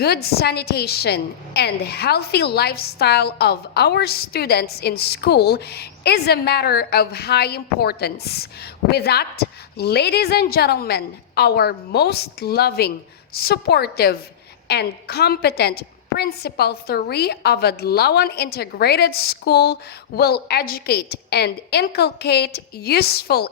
good sanitation and healthy lifestyle of our students in school is a matter of high importance. With that, ladies and gentlemen, our most loving, supportive, and competent Principal 3 of Adlawan Integrated School will educate and inculcate useful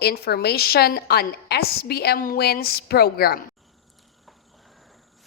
information on SBM WINS program.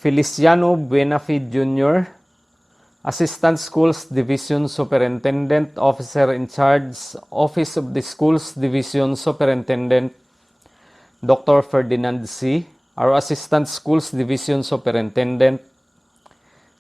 Feliciano Buenafid Jr., Assistant Schools Division Superintendent, Officer in Charge, Office of the Schools Division Superintendent, Dr. Ferdinand C., our Assistant Schools Division Superintendent,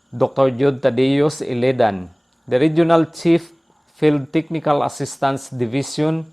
Dr. Jude Tadeus Iledan, the Regional Chief Field Technical Assistance Division,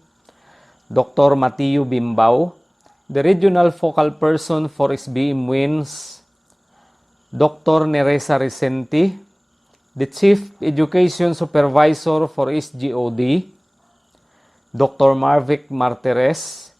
Dr. Mateo Bimbao, the Regional Focal Person for SBM WINS, Dr. Neresa Recenti, the Chief Education Supervisor for SGOD, Dr. Marvic Martires,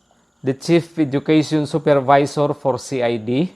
the Chief Education Supervisor for CID,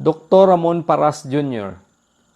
Dr. Ramon Paras Jr.,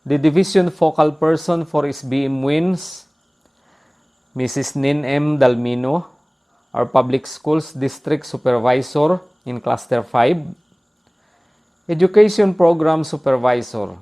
the Division Focal Person for SBM WINS, Mrs. Nin M. Dalmino, our Public Schools District Supervisor in Cluster 5, Education Program Supervisor,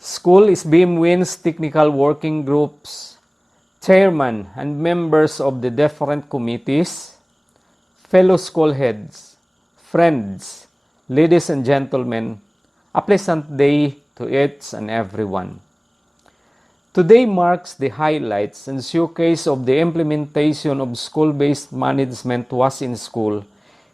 School SBM WINS Technical Working Groups, Chairman and members of the different committees, fellow school heads, friends, ladies and gentlemen, a pleasant day to each and everyone. Today marks the highlights and showcase of the implementation of school-based management was in school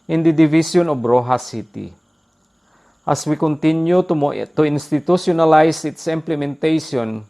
in the division of Rojas City. As we continue to institutionalize its implementation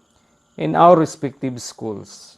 in our respective schools,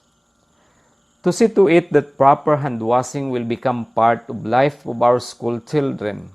to see to it that proper hand washing will become part of life of our school children.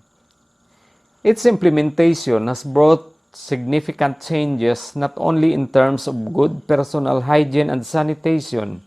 Its implementation has brought significant changes not only in terms of good personal hygiene and sanitation,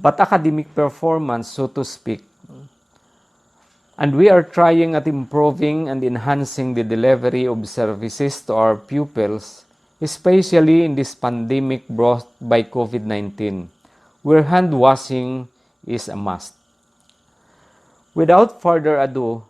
but academic performance, so to speak. And we are trying at improving and enhancing the delivery of services to our pupils, especially in this pandemic brought by COVID-19, where hand washing is a must. Without further ado,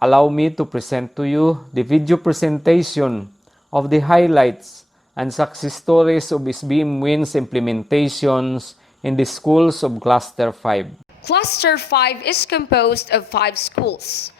allow me to present to you the video presentation of the highlights and success stories of SBM WINS implementations in the schools of Cluster 5. Cluster 5 is composed of 5 schools: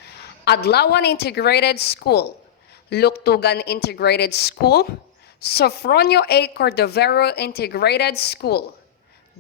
Adlawan Integrated School, Luktugan Integrated School, Sofronio A. Cordovero Integrated School,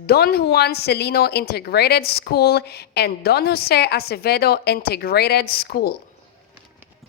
Don Juan Celino Integrated School, and Don Jose Acevedo Integrated School.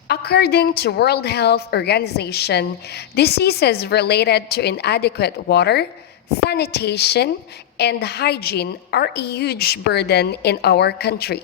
According to World Health Organization, diseases related to inadequate water, sanitation, and hygiene are a huge burden in our country.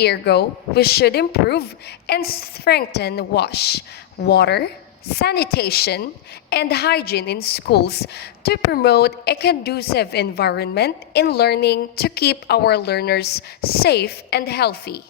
Ergo, we should improve and strengthen water, sanitation, and hygiene in schools to promote a conducive environment in learning to keep our learners safe and healthy.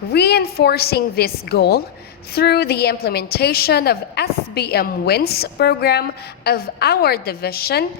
Reinforcing this goal through the implementation of SBM WINS program of our division,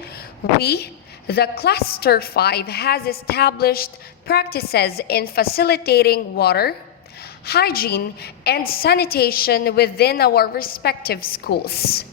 we, the Cluster 5, has established practices in facilitating water, hygiene, and sanitation within our respective schools.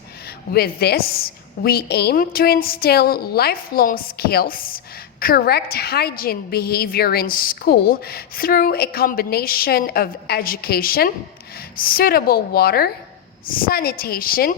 With this, we aim to instill lifelong skills, correct hygiene behavior in school through a combination of education, suitable water, sanitation,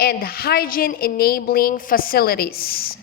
and hygiene-enabling facilities.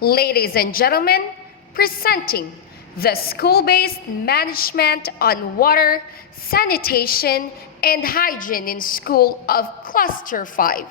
Ladies and gentlemen, presenting the school-based management on water, sanitation, and hygiene in school of Cluster 5.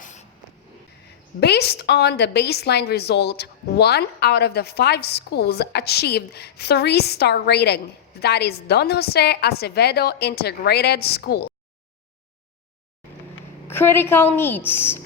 Based on the baseline result, 1 out of the 5 schools achieved 3-star rating. That is Don Jose Acevedo Integrated School. Critical needs.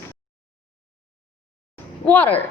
Water.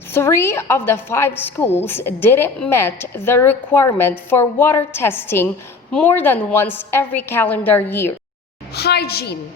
3 of the 5 schools didn't met the requirement for water testing more than once every calendar year. Hygiene.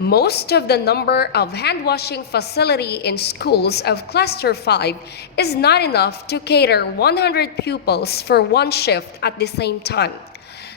Most of the number of hand washing facility in schools of Cluster 5 is not enough to cater 100 pupils for one shift at the same time.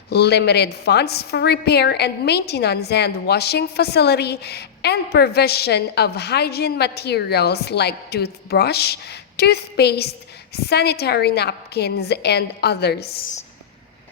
Limited funds for repair and maintenance hand washing facility and provision of hygiene materials like toothbrush, toothpaste, sanitary napkins, and others.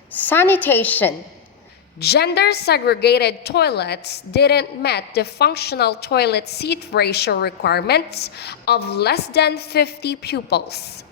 Sanitation. Gender segregated toilets didn't met the functional toilet seat ratio requirements of less than 50 pupils.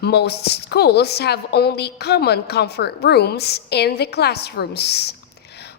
Most schools have only common comfort rooms in the classrooms.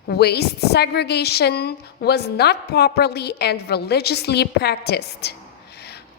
Waste segregation was not properly and religiously practiced.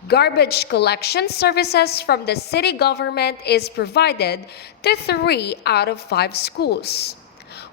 Garbage collection services from the city government is provided to 3 out of 5 schools.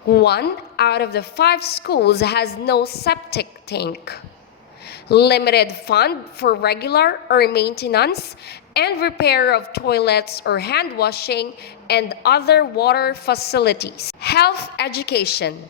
1 out of the 5 schools has no septic tank. Limited fund for regular or maintenance and repair of toilets or hand washing and other water facilities. Health education.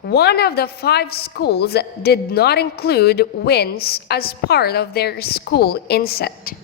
1 of the 5 schools did not include WINS as part of their school inset.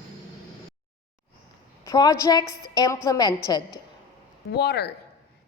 Projects implemented. Water.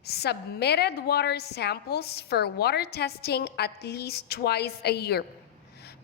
Submitted water samples for water testing at least twice a year.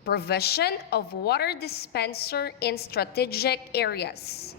Provision of water dispenser in strategic areas.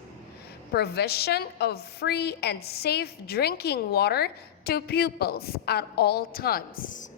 Provision of free and safe drinking water to pupils at all times.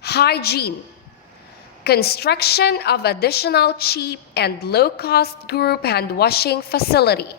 Hygiene. Construction of additional cheap and low-cost group hand washing facility.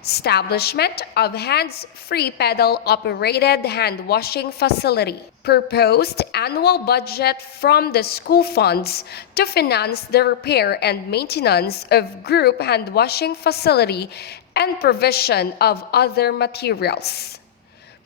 Establishment of hands-free pedal-operated hand washing facility. Proposed annual budget from the school funds to finance the repair and maintenance of group hand washing facility and provision of other materials.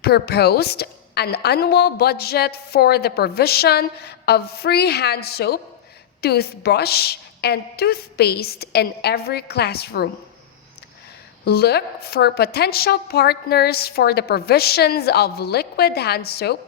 Proposed an annual budget for the provision of free hand soap, toothbrush, and toothpaste in every classroom. Look for potential partners for the provisions of liquid hand soap,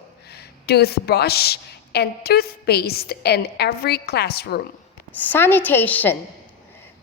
toothbrush, and toothpaste in every classroom. Sanitation.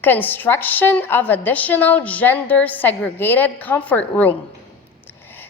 Construction of additional gender segregated comfort room.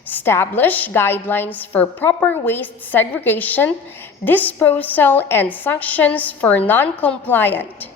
Establish guidelines for proper waste segregation, disposal, and sanctions for non-compliant.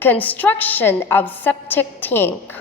Construction of septic tank.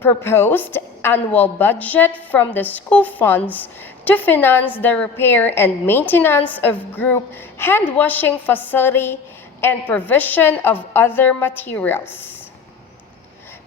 Proposed annual budget from the school funds to finance the repair and maintenance of group hand washing facility and provision of other materials.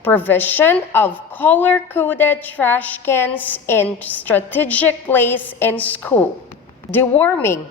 Provision of color-coded trash cans in strategic place in school. Deworming.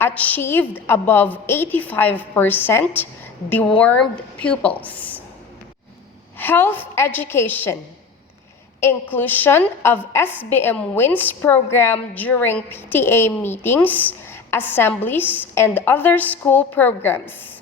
Achieved above 85% dewormed pupils. Health education. Inclusion of SBM WINS program during PTA meetings, assemblies, and other school programs.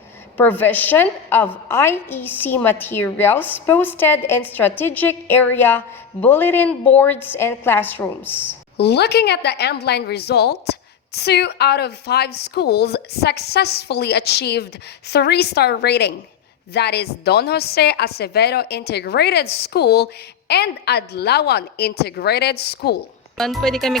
Provision of IEC materials posted in strategic area bulletin boards and classrooms. Looking at the end-line result, 2 out of 5 schools successfully achieved 3-star rating. That is Don Jose Acevedo Integrated School and Adlawan Integrated School. Pwede kami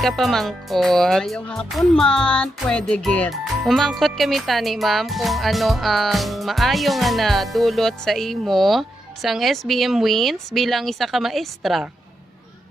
kapamangkot. Ngayong hapon man, pwede gid. Mamangkot kami tani ma'am kung ano ang maayo nga na dulot sa imo sang SBM WINS bilang isa ka maestra.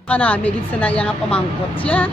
Kanami gid sa naya nga pamangkot siya.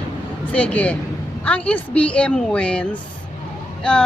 Sige. Ang SBM WINS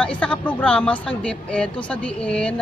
isa ka programa sang DepEd kung sa diin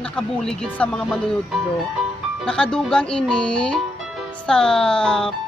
nakabuligid sa mga manunodlo. Nakadugang ini sa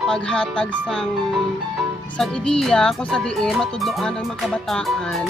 paghatag sang ideya kung sa diin matudloan ang mga kabataan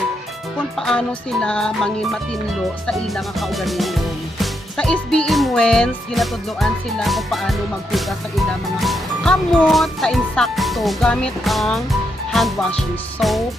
kung paano sila mangin matinlo sa ilang kaugalingon. Sa SBM WINS ginatudloan sila kung paano maghugas sa ilang mga kamot sa insakto gamit ang hand washing soap,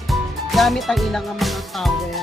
gamit ang ilang mga towel.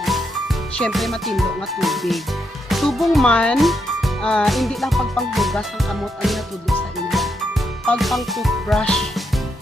Siyempre matinlo nga tubig. Subong man, hindi lang pagpanghugas ang kamot ang natudlo sa ila. Pagpang toothbrush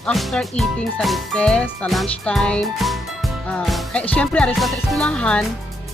after eating sa recess, sa lunchtime. Kaya siyempre ari sa eskwelahan,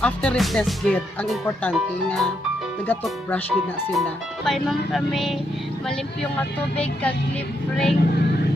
after recess gid ang importante nga naga-toothbrush gid na sila. Painom kami malimpyo nga tubig kag libreng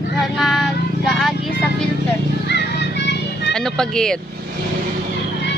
nga gaagi sa filter. Ano pagit?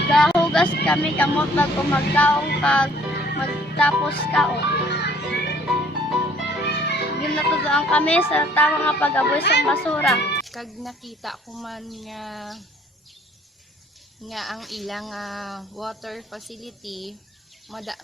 Gahugas kami kamot bago magkaong kag magtapos kaon. Ginatugaan kami sa tama nga pag-aboy sa basura. Kag nakita ko man nga ang ilang water facility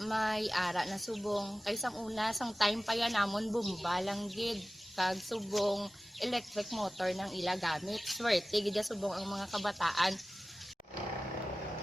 may ara na subong kaysang una sang time pa yan namon bumbalang gid kag subong electric motor ng ila gamit swerte gid subong ang mga kabataan.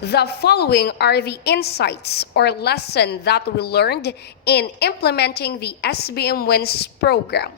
The following are the insights or lesson that we learned in implementing the SBM Wins program.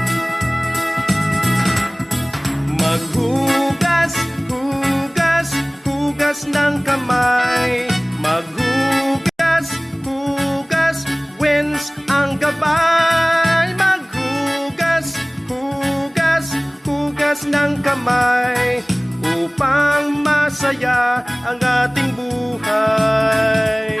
Maghugas, hugas, hugas ng kamay. Maghugas, hugas, wins ang gabay. Maghugas, hugas, hugas ng kamay upang masaya ang ating buhay.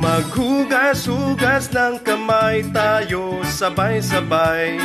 Maghugas-hugas ng kamay tayo sabay-sabay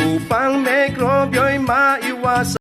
upang mikrobyo'y maiwasan.